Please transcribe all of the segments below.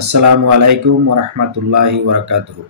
আসসালামু আলাইকুম ওয়া ৰাহমাতুল্লাহি ওয়া বাৰাকাতুহু।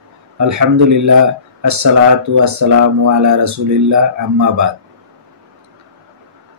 আলহামদুলিল্লাহ, আসসালাতু ওয়াসসালামু আলা ৰাসূলিল্লাহ, আম্মা বাদ।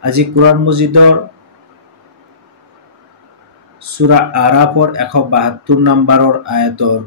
আজি কুৰআন মজিদৰ সূৰা আৰাফৰ 172 নম্বৰৰ আয়াতৰ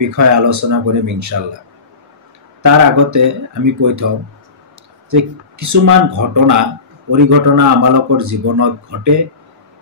বিষয়ে আলোচনা কৰিম ইনশাআল্লাহ। তাৰ আগতে আমি কৈ থওঁ যে কিছুমান ঘটনা পৰিঘটনা আমালোকৰ জীৱনত ঘটে,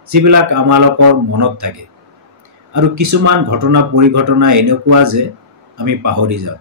যিবিলাক আমালোকৰ মনত থাকে, আৰু কিছুমান ঘটনা পৰিঘটনা এনেকুৱা যে আমি পাহৰি যাওঁ।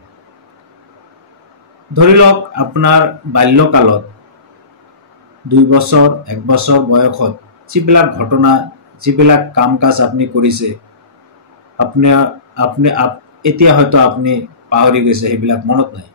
ধৰি লওক আপোনাৰ বাল্যকালত 2 বছৰ 1 বছৰ বয়সত যিবিলাক ঘটনা, যিবিলাক কাম কাজ আপুনি কৰিছে, আপুনি এতিয়া হয়তো আপুনি পাহৰি গৈছে, সেইবিলাক মনত নাই।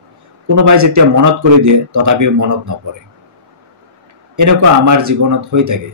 কোনোবাই যেতিয়া মনত কৰি দিয়ে তথাপিও মনত নপৰে। এনেকুৱা আমাৰ জীৱনত হৈ থাকে।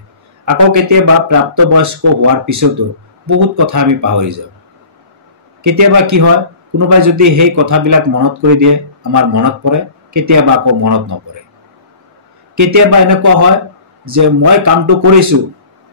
আকৌ কেতিয়াবা প্ৰাপ্তবয়স্ক হোৱাৰ পিছতো বহুত কথা আমি পাহৰি যাওঁ। কেতিয়াবা কি হয়, কোনোবাই যদি সেই কথাবিলাক মনত কৰি দিয়ে আমাৰ মনত পৰে, কেতিয়াবা আকৌ মনত নপৰে। কেতিয়াবা এনেকুৱা হয় যে মই কামটো কৰিছো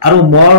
আৰু মোৰ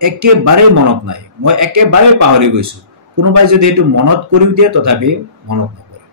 একেবাৰে মনত নাই, মই একেবাৰে পাহৰি গৈছো। কোনোবাই যদি এইটো মনত কৰি দিয়ে তথাপি মনত নপৰে।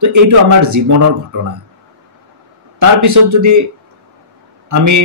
তো এইটো আমাৰ জীৱনৰ ঘটনা। তাৰপিছত যদি আমি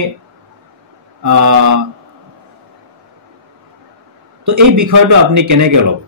তো এই বিষয়টো আপনি কেনেকে ল'ব?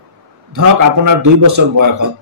ধৰক আপোনাৰ 2 বছৰ বয়সত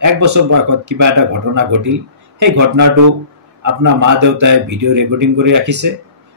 1 বছৰ বয়সত কিবা এটা ঘটনা ঘটিল। সেই ঘটনাটো আপোনাৰ মা দেউতাই ভিডিঅ' ৰেকৰ্ডিং কৰি ৰাখিছে,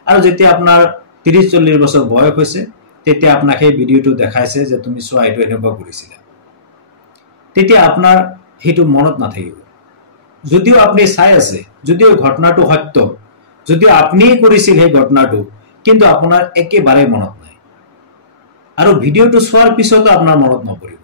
আৰু যেতিয়া আপোনাৰ 30-40 বছৰ বয়স হৈছে তেতিয়া আপোনাক সেই ভিডিঅ'টো দেখাইছে যে তুমি চোৱা এইটো এনেকুৱা কৰিছিলা। তেতিয়া আপোনাৰ সেইটো মনত নাথাকিব। যদিও আপুনি চাই আছে, যদিও ঘটনাটো সত্য, যদিও আপুনি কৰিছিল সেই ঘটনাটো, কিন্তু আপোনাৰ একেবাৰে মনত নাই। আৰু ভিডিঅ'টো চোৱাৰ পিছতো আপোনাৰ মনত নপৰিব।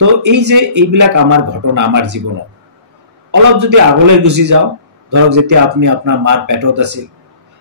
তো এই যে এইবিলাক আমাৰ ঘটনা আমাৰ জীৱনত, অলপ যদি আগলৈ গুচি যাওঁ, ধৰক যেতিয়া আপুনি আপোনাৰ মাৰ পেটত আছিল,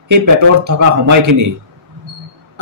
সেই পেটত থকা সময়খিনি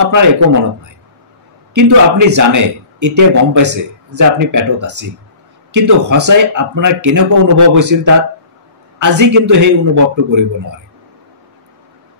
আপোনাৰ একো মনত নাই, কিন্তু আপুনি জানে, এতিয়া গম পাইছে যে আপুনি পেটত আছিল, কিন্তু সঁচাই আপোনাৰ কেনেকুৱা অনুভৱ হৈছিল তাত আজি কিন্তু সেই অনুভৱটো কৰিব নোৱাৰে।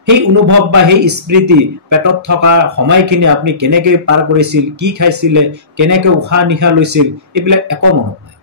সেই অনুভৱ বা সেই স্মৃতি, পেটত থকা সময়খিনি আপুনি কেনেকৈ পাৰ কৰিছিল, কি খাইছিলে, কেনেকৈ উশাহ নিশাহ লৈছিল, এইবিলাক একো মনত নাই।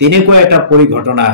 তেনেকুৱা এটা পৰিঘটনা,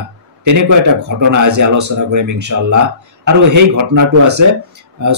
তেনেকুৱা এটা ঘটনা আজি আলোচনা কৰিম ইনশাআল্লাহ। আৰু সেই ঘটনাটো আছে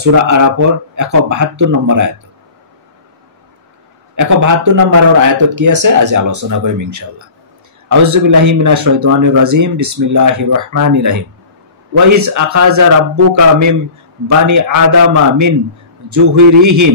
সূৰা আৰাফৰ 172 নম্বৰ আয়াতত। 172 নম্বৰৰ আয়াতত কি আছে আজি আলোচনা কৰিম ইনশাআল্লাহ। আউযু বিল্লাহি মিনাশ শাইতানিৰ ৰাজিম, বিসমিল্লাহিৰ ৰহমানিৰ ৰহিম। ওয়াইজ আখাযা রাব্বুকা মিন বানি আদামা মিন জুহুরিহিম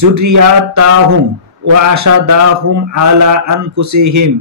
যুররিয়াতাহুম ওয়া আশাদাহুম আলা আনফুসিহিম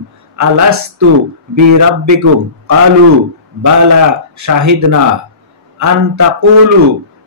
আলাস্তু বিরাব্বিকুম ক্বালু বালা শাহিদনা আন তাকুলু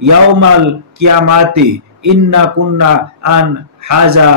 ইয়াউমাল কিয়ামাতি ইন্না কুন্না আন হাজা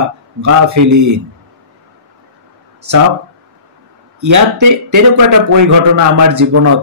গাফিলিন। সব ইয়াতে তেনেকুৱা এটা পৰিঘটনা আমাৰ জীৱনত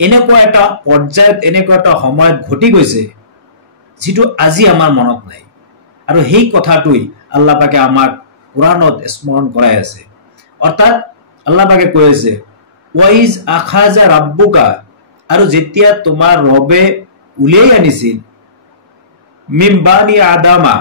এনেকুৱা এটা পৰ্যায়ত, এনেকুৱা এটা সময়ত ঘটি গৈছে যিটো আজি আমাৰ মনত নাই। আৰু সেই কথাটোই আল্লাহ পাকে আমাক কোৰআনত স্মৰণ কৰাই আছে। অৰ্থাৎ আল্লাহ পাকে কৈ আছে, ওয়াইজ আখাযা ৰাব্বুকা, আৰু যেতিয়া তোমাৰ ৰবে উলিয়াই আনিছিল, মিন বানি আদামা,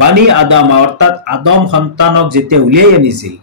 বানি আদামা অৰ্থাৎ আদম সন্তানক যেতিয়া উলিয়াই আনিছিল,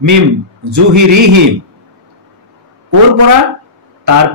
মিম জুহিৰিহিম, ক'ৰ পৰা? তাৰ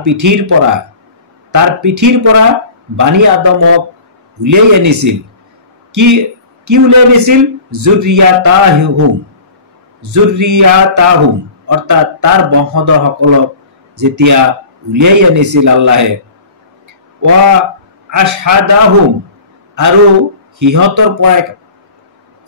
পিঠিৰ পৰা বানি আদমক উলিয়াই আনিছিল। কি উলিয়াই আনিছিল? যুৰৰিয়াতাহুম অৰ্থাৎ তাৰ বংশধৰসকলক যেতিয়া উলিয়াই আনিছিল আল্লাহে, ওয়া আশহাদাহুম, আৰু সিহঁতৰ পৰা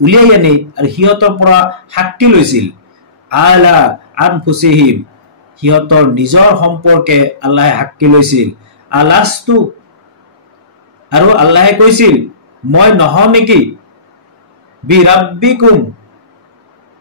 উলিয়াই আনি আৰু সিহঁতৰ পৰা সাক্ষী লৈছিল, আলা আনফুসিহিম, সিহঁতৰ নিজৰ সম্পৰ্কে আল্লাহে সাক্ষী লৈছিল, আলাস্তু, আৰু আল্লাহে কৈছিল মই নহওঁ নেকি, বিৰাব্বিকুম,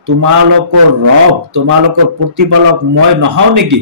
তোমালোকৰ ৰব, তোমালোকৰ প্ৰতিপালক মই নহওঁ নেকি?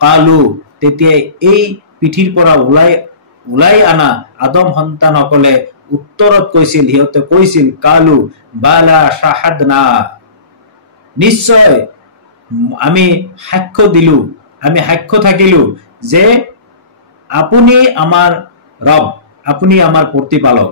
কালু, তেতিয়া এই পিঠিৰ পৰা ওলাই আনা আদম সন্তানসকলে উত্তৰত কৈছিল, সিহঁতে কৈছিল, কালু বালা শাহাদনা, নিশ্চয় আমি সাক্ষ্য দিলো, আমি সাক্ষ্য থাকিলো যে আপুনি আমাৰ ৰব, আপুনি আমাৰ প্ৰতিপালক।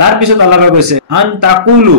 তাৰ পিছত আল্লাহ কৈছে আন তাকুলু,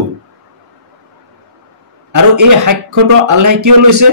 আৰু এই সাক্ষ্যটো আল্লাহে কিয় লৈছে?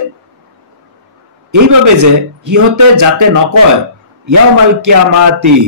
এইভাবে যে সিহঁতে যাতে নকয় ইয়াউমাল কিয়ামাতি,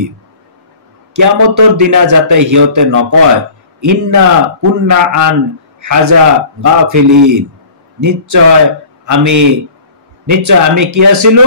কিয়ামতৰ দিনা যাতে সিহঁতে নকয় ইন্না কুন্না আন হাজা গাফিলিন, নিশ্চয় আমি কি আছিলো?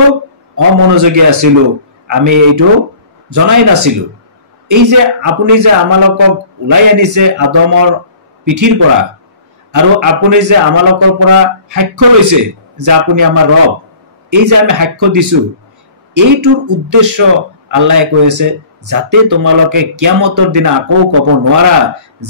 অমনোযোগী আছিলো, আমি এইটো জনাই নাছিলো। এই যে আপুনি যে আমালোকক ওলাই আনিছে আদমৰ পিঠিৰ পৰা, আৰু আপুনি যে আমালোকৰ পৰা সাক্ষ্য লৈছে যে আপুনি আমাৰ ৰব, এই যে আমি সাক্ষ্য দিছো, এইটোৰ উদ্দেশ্য আল্লাহে কৈ আছে যাতে তোমালোকে কিয়ামতৰ দিনা আকৌ কব নোৱাৰা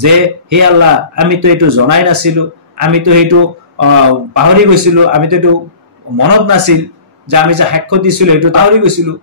যে হে আল্লাহ আমিতো এইটো জনাই নাছিলো, আমিতো সেইটো পাহৰি গৈছিলো, আমিতো এইটো মনত নাছিল যে আমি যে সাক্ষ্য দিছিলো এইটো পাহৰি গৈছিলো।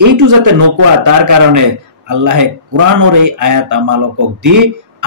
এইটো যাতে নকোৱা তাৰ কাৰণে আল্লাহে কোৰআনৰ এই আয়াত আমালোকক দি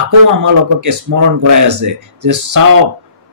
আকৌ আমালোকক স্মৰণ কৰাই আছে যে চাওক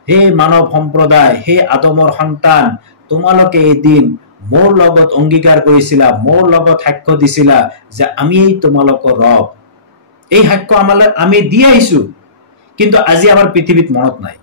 হে মানৱ সম্প্ৰদায়, হে আদমৰ সন্তান, তোমালোকে এদিন মোৰ লগত অংগীকাৰ কৰিছিলা, মোৰ লগত সাক্ষ্য দিছিলা যে আমি তোমালোকৰ ৰব। এই সাক্ষ্য আমি দি আহিছো, কিন্তু আজি আমাৰ পৃথিৱীত মনত নাই।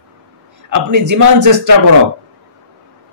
আপুনি যিমান চেষ্টা কৰক,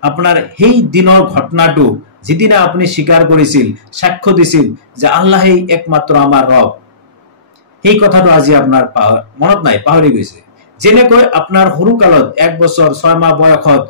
আপোনাৰ সেই দিনৰ ঘটনাটো যিদিনা আপুনি স্বীকাৰ কৰিছিল, সাক্ষ্য দিছিল যে আল্লাহেই একমাত্ৰ আমাৰ ৰব, সেই কথাটো আজি আপোনাৰ মনত নাই, পাহৰি গৈছে। যেনেকৈ আপোনাৰ সৰু কালত 1 বছৰ 6 মাহ বয়সত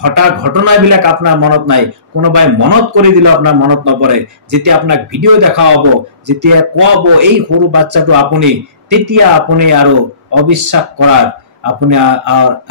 ঘটা ঘটনাবিলাক আপোনাৰ মনত নাই, কোনোবাই মনত কৰি দিলে আপোনাৰ মনত নপৰে। যেতিয়া আপোনাক ভিডিঅ' দেখা হ'ব, যেতিয়া কোৱা হ'ব এই সৰু বাচ্চাটো আপুনি, তেতিয়া আপুনি আৰু অবিশ্বাস কৰাৰ, আপুনি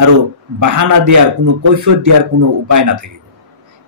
আৰু বাহানা দিয়াৰ, কোনো কৈফিয়ত দিয়াৰ কোনো উপায় নাথাকিব।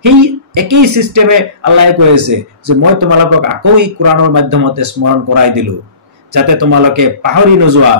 সেই একেই সিস্টেমে আল্লাহে কৈ আছে যে মই তোমালোকক আকৌ এই কোৰআনৰ মাধ্যমতে স্মৰণ কৰাই দিলো যাতে তোমালোকে পাহৰি নোযোৱা,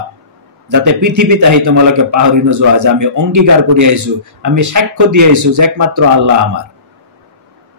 যাতে পৃথিৱীত আহি তোমালোকে পাহৰি নোযোৱা যে আমি অংগীকাৰ কৰি আহিছো, আমি সাক্ষ্য দি আহিছো যে একমাত্ৰ আল্লাহ আমাৰ,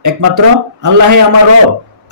একমাত্ৰ আল্লাহে আমাৰ ৰব,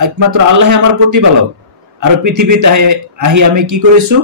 একমাত্ৰ আল্লাহে আমাৰ প্ৰতিপালক। আৰু পৃথিৱীত আহি আমি কি কৰিছো?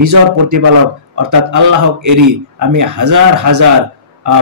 নিজৰ প্ৰতিপালক অৰ্থাৎ আল্লাহক এৰি আমি হাজাৰ হাজাৰ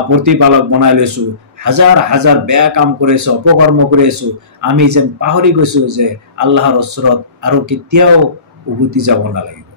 প্ৰতিপালক বনাই লৈছো, হাজাৰ হাজাৰ বেয়া কাম কৰিছো, অপকৰ্ম কৰিছো। আমি যেন পাহৰি গৈছো যে আল্লাহৰ ওচৰত আৰু কেতিয়াও উভতি যাব নালাগিব।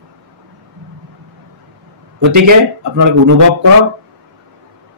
গতিকে আপোনালোকে অনুভৱ কৰক,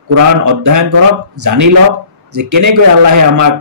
কোৰআন অধ্যয়ন কৰক, জানি লওক যে কেনেকৈ আল্লাহে আমাক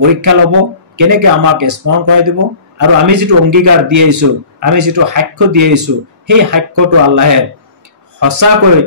পৰীক্ষা লব, কেনেকৈ আমাক স্মৰণ কৰাই দিব, আৰু আমি যেটো অংগীকাৰ দি আহিছো, আমি যেটো সাক্ষ্য দি আহিছো, সেই সাক্ষ্যটো আল্লাহে সঁচাকৈ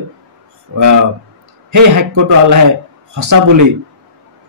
সেই সাক্ষ্যটো আল্লাহে সঁচা বুলি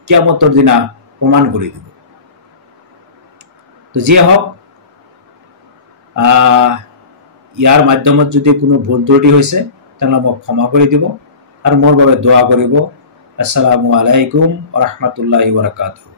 কিয়ামতৰ দিনা প্ৰমাণ কৰি দিব। তো যিয়ে হওক, ইয়াৰ মাধ্যমত যদি কোনো ভুল ত্ৰুটি হৈছে তেনেহলে মোক ক্ষমা কৰি দিব আৰু মোৰ বাবে দোৱা কৰিব। আসসালামু আলাইকুম ওয়া ৰাহমাতুল্লাহি ওয়া বাৰাকাতুহু।